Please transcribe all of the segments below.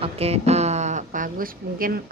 Oke, Pak Agus mungkin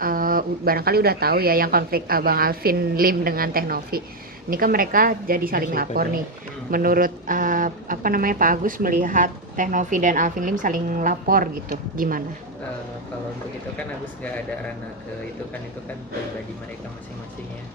barangkali udah tahu ya yang konflik Bang Alvin Lim dengan Teh Novi. Ini kan mereka jadi saling lapor nih. Menurut apa namanya Pak Agus melihat Teh Novi dan Alvin Lim saling lapor gitu, gimana? Kalau untuk itu kan harus nggak ada ranah ke itu kan pribadi mereka masing-masing ya,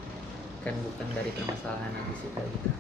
kan bukan dari permasalahan Agus itu gitu.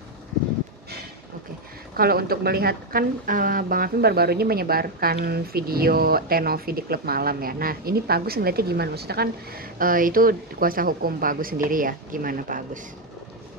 Oke, kalau untuk melihat kan Bang Alvin baru-baru ini menyebarkan video Teh Novi di klub malam ya. Nah ini Pak Agus ngeliatnya gimana? Maksudnya kan itu kuasa hukum Pak Agus sendiri ya. Gimana Pak Agus?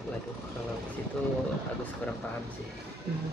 Waduh, kalau ke situ Agus kurang paham sih. Hmm,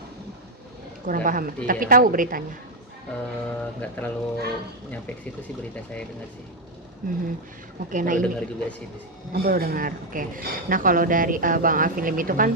kurang Nggak, paham, tapi iya, tahu beritanya. nggak terlalu nyampe ke situ sih berita saya dengar sih. Mhm. Oke, nah Baru ini dengar juga sih. baru dengar. Oke. Nah, kalau dari Bang Alvin Lim itu kan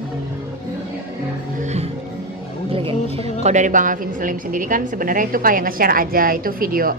kalau dari Bang Alvin Lim sendiri kan sebenarnya itu kayak nge-share aja itu video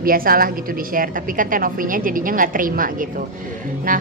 biasalah gitu di-share, tapi kan Tenovinya jadinya nggak terima gitu. Nah,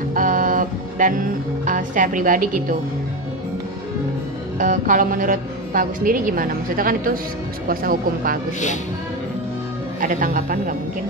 dan secara pribadi gitu, kalau menurut Pak Agus sendiri gimana? Maksudnya kan itu kuasa hukum Pak Agus ya. Ada tanggapan nggak mungkin?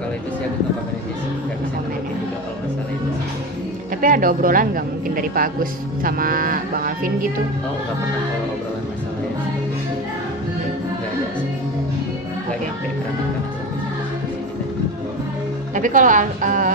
Kalau itu sih Agus nggak komen aja sih, nggak bisa Komen nanggepin ya. juga kalau masalah itu sih. Tapi ada obrolan nggak mungkin dari Pak Agus sama Bang Alvin gitu? Oh, nggak pernah kalau obrolan masalah yang seperti itu, nggak ada sih, nggak Oke. nyampe ke ranah sampai situ sih kita. Tapi kalau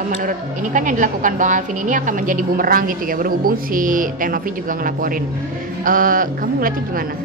menurut ini kan yang dilakukan Bang Alvin ini akan menjadi bumerang gitu ya, berhubung si Tenovi juga ngelaporin. Kamu ngeliatnya gimana?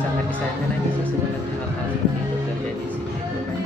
Sangat disayangkan aja sih sebenarnya hal-hal seperti itu terjadi sih gitu kan.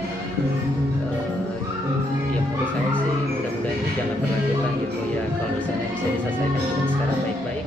Ya menurut saya sih mudah-mudahan ini jangan berlanjut lah gitu ya, kalau misalnya bisa diselesaikan dengan secara baik-baik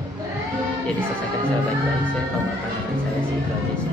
ya diselesaikan secara baik-baik. Saya kalau pandangan saya sih itu aja sih.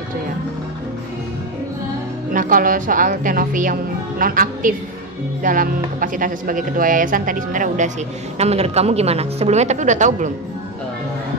Gitu ya. Nah kalau soal Tenovi yang non aktif dalam kapasitasnya sebagai ketua yayasan tadi sebenarnya udah sih. Nah menurut kamu gimana? Sebelumnya tapi udah tahu belum?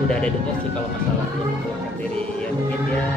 Udah ada dengar sih kalau masalah dia mengundurkan diri, ya mungkin dia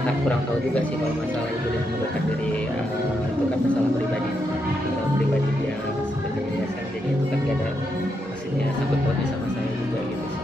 nggak kurang tahu juga sih kalau masalah itu dia mengundurkan diri. Itu kan masalah pribadi dia sebagai yayasan, jadi itu kan gak ada maksudnya sangkut pautnya sama saya juga gitu sih.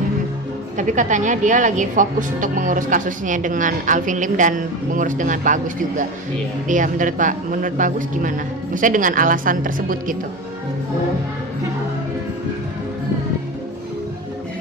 Hmm. Tapi katanya dia lagi fokus untuk mengurus kasusnya dengan Alvin Lim dan mengurus dengan Pak Agus juga. Iya. Iya menurut Pak Agus gimana? Maksudnya dengan alasan tersebut gitu.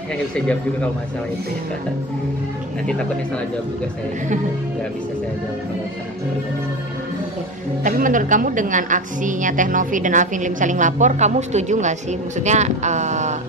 Nggak bisa jawab juga kalau masalah itu ya. Nanti takutnya salah jawab juga saya, nggak bisa saya jawab kalau sangat pribadi. Tapi menurut kamu dengan aksinya Teh Novi dan Alvin Lim saling lapor, kamu setuju nggak sih? Maksudnya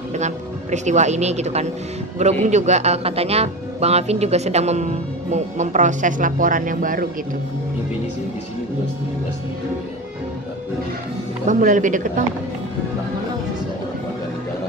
dengan peristiwa ini gitu kan, berhubung juga katanya Bang Alvin juga sedang memproses laporan yang baru gitu. Intinya sih di sini juga setuju ya. Bang boleh lebih deket bang? Bagaimana seseorang warga negara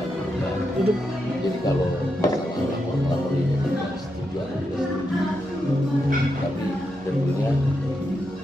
hidup. Jadi kalau masalah lapor ini bukan setuju atau tidak setuju, tapi tentunya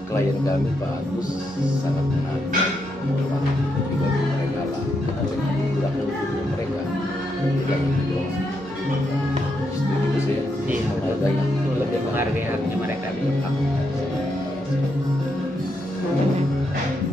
klien kami Pak Agus sangat menghargai menghormati pribadi mereka lah, karena mereka menggunakan hidupnya mereka tidak mendorong. Setuju itu saya Iya, menghargai lebih menghargai haknya mereka gitu.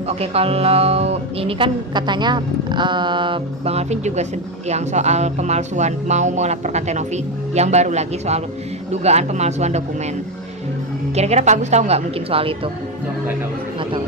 Oke, kalau ini kan katanya Bang Alvin juga yang soal pemalsuan mau melaporkan Teh Novi yang baru lagi soal dugaan pemalsuan dokumen. Kira-kira Pak Agus tahu nggak mungkin soal itu? Nggak tahu sih. Nggak tahu.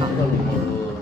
Kalau menurut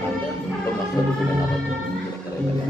Anda pemalsuan dokumen apa tuh kira-kira?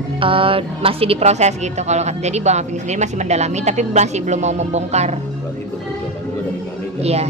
Masih diproses gitu. Kalau jadi Bang Alvin sendiri masih mendalami tapi masih belum mau membongkar. Berarti itu perjuangan juga dari kami kan? Iya.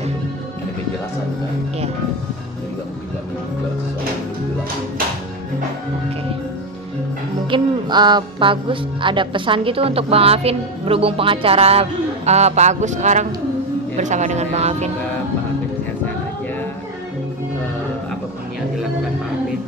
Ada kejelasan kan? Iya. Juga mungkin kami juga sesuatu yang belum jelas. Oke. Mungkin Pak Agus ada pesan gitu untuk Bang Alvin berhubung pengacara Pak Agus sekarang bersama dengan Bang Alvin. Semoga Pak Alvin sehat-sehat aja. Apapun yang dilakukan Pak Alvin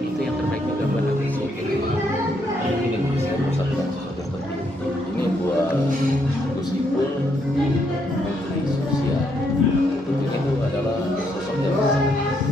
itu yang terbaik juga buat Agus. Ini saya mau sampaikan sesuatu yang penting. Ini buat Gus Ipul, Menteri Sosial. Tentunya itu adalah sosok yang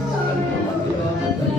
sangat dihormati oleh menghargai.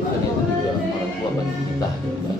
Dan itu juga orang tua bagi kita. Gitu kan.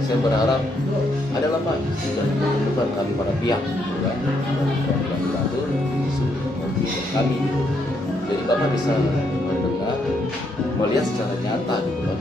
Saya berharap adalah Pak sudah bukan kami para pihak, gitu kan, dan diatur isu menteri dan kami. Gitu. Jadi Bapak bisa mendengar, melihat secara nyata gitu kan,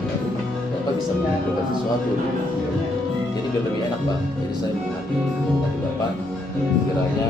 Bapak bisa menyimpulkan sesuatu. Gitu. Jadi biar lebih enak Pak. Jadi saya menghati Bapak kiranya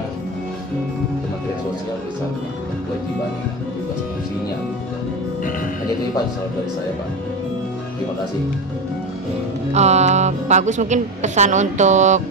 Kementerian Sosial bisa melakukan kewajibannya, tugas fungsinya gitu kan. Hanya itu Pak, salam dari saya Pak. Terima kasih. Pak Agus, mungkin pesan untuk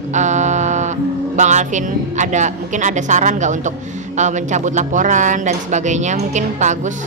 Bang Alvin, mungkin ada saran nggak untuk mencabut laporan dan sebagainya, mungkin Pak Agus?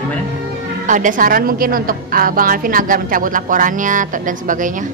Gimana? Ada saran mungkin untuk Bang Alvin agar mencabut laporannya dan sebagainya?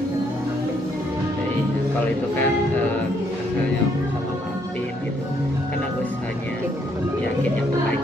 Jadi, kalau itu kan misalnya sama Pak Alvin gitu, kan Agus hanya yakin yang terbaik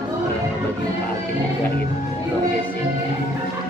bagi Pak Alvin juga gitu. Itu aja sih.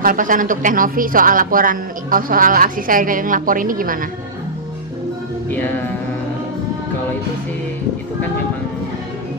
Kalau pesan untuk Teh Novi soal laporan, soal aksi saya yang lapor ini gimana? Ya kalau itu sih, itu kan memang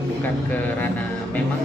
bukan ke ranah, memang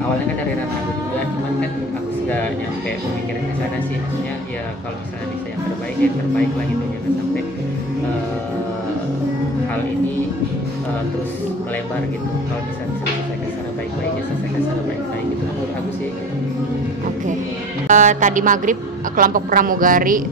awalnya kan dari ranah aku juga, cuman kan aku sudah nyampe pemikiran ke sana sih. Maksudnya ya kalau misalnya bisa yang terbaik, ya terbaik lah gitu, jangan sampai hal ini terus melebar gitu. Kalau misalnya bisa selesaikan secara baik-baik, ya selesaikan secara baik-baik gitu menurut aku sih. Oke. Tadi maghrib kelompok pramugari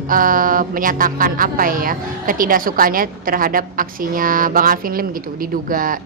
menyatakan apa ya, ketidaksukanya terhadap aksinya Bang Alvin Lim gitu, diduga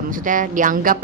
maksudnya dianggap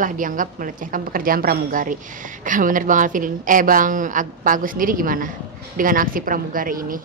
melecehkan pekerjaan pramugari. Kalau menurut Bang Alvin, Pak Agus sendiri gimana dengan aksi pramugari ini?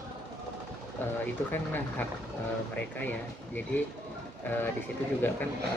Itu kan hak mereka ya. Jadi di situ juga kan Pak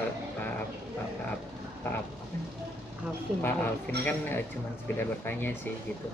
Alvin kan cuma sekedar bertanya sih gitu.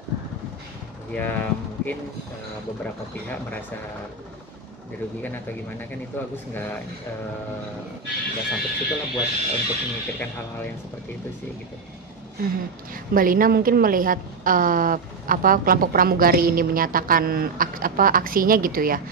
Ya mungkin beberapa pihak merasa dirugikan atau gimana, kan itu Agus nggak sampai ke situ lah buat untuk memikirkan hal-hal yang seperti itu sih gitu. Mbak Lina mungkin melihat kelompok pramugari ini menyatakan aksinya gitu ya,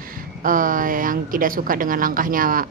yang tidak suka dengan langkahnya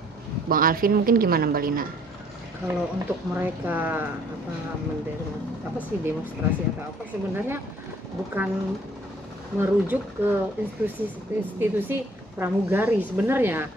Bang Alvin, mungkin gimana Mbak Lina? Kalau untuk mereka demonstrasi atau apa, sebenarnya bukan merujuk ke institusi pramugari sebenarnya.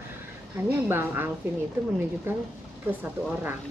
Hanya Bang Alvin itu menunjukkan ke satu orang.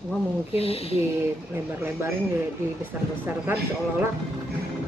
Cuma mungkin dilebar-lebarin, dibesar-besarkan seolah-olah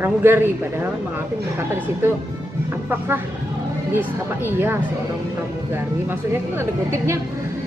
pramugari, padahal Bang Alvin berkata di situ, apakah iya seorang pramugari, maksudnya kan ada kutipnya,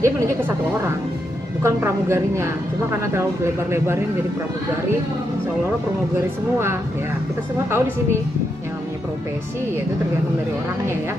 dia menunjuk ke satu orang, bukan pramugarinya. Cuma karena terlalu lebar-lebarin jadi pramugari, seolah-olah pramugari semua. Ya kita semua tahu di sini yang namanya profesi yaitu tergantung dari orangnya ya.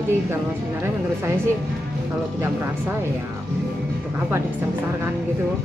Jadi kalau sebenarnya menurut saya sih, kalau tidak merasa ya untuk apa dibesar-besarkan gitu.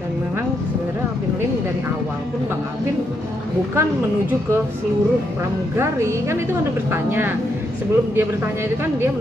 Dan memang sebenarnya Alvin Lim dari awal pun Bang Alvin bukan menuju ke seluruh pramugari, kan itu kan udah bertanya. Sebelum dia bertanya itu kan dia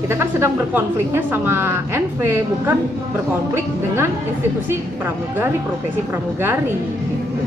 kita kan sedang berkonfliknya sama NV, bukan berkonflik dengan institusi pramugari, profesi pramugari gitu.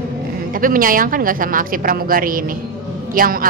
Tapi menyayangkan nggak sama aksi pramugari ini yang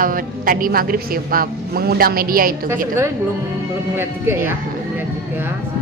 tadi maghrib sih mengundang media itu? Saya gitu. sebenarnya belum melihat juga ya,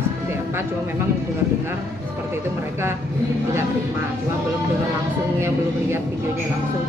seperti apa. Cuma memang dengar seperti itu mereka tidak terima. Cuma belum dengar langsungnya, belum lihat videonya langsung.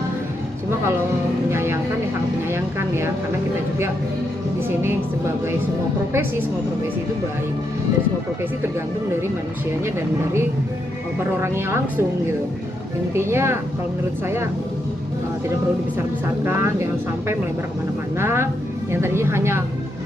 Cuma kalau menyayangkan ya sangat menyayangkan ya, karena kita juga di sini sebagai semua profesi itu baik, dan semua profesi tergantung dari manusianya dan dari orangnya langsung gitu. Intinya kalau menurut saya tidak perlu dibesar-besarkan, jangan sampai melebar kemana-mana. Yang tadinya hanya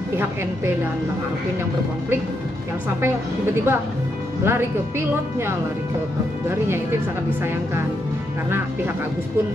pihak NP dan Bang Alvin yang berkonflik, yang sampai tiba-tiba lari ke pilotnya, lari ke pramugarinya, itu yang sangat disayangkan. Karena pihak Agus pun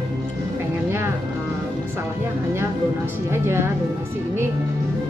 pengennya masalahnya hanya donasi aja, donasi ini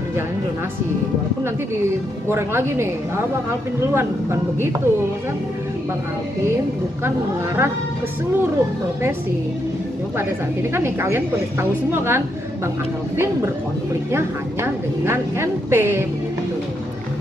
berjalan donasi, walaupun nanti digoreng lagi nih, Bang Alvin duluan, bukan begitu kan. Bang Alvin bukan mengarah ke seluruh profesi. Cuma pada saat ini kan nih kalian boleh tahu semua kan, Bang Alvin berkonfliknya hanya dengan NP gitu.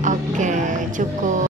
Oke, cukup.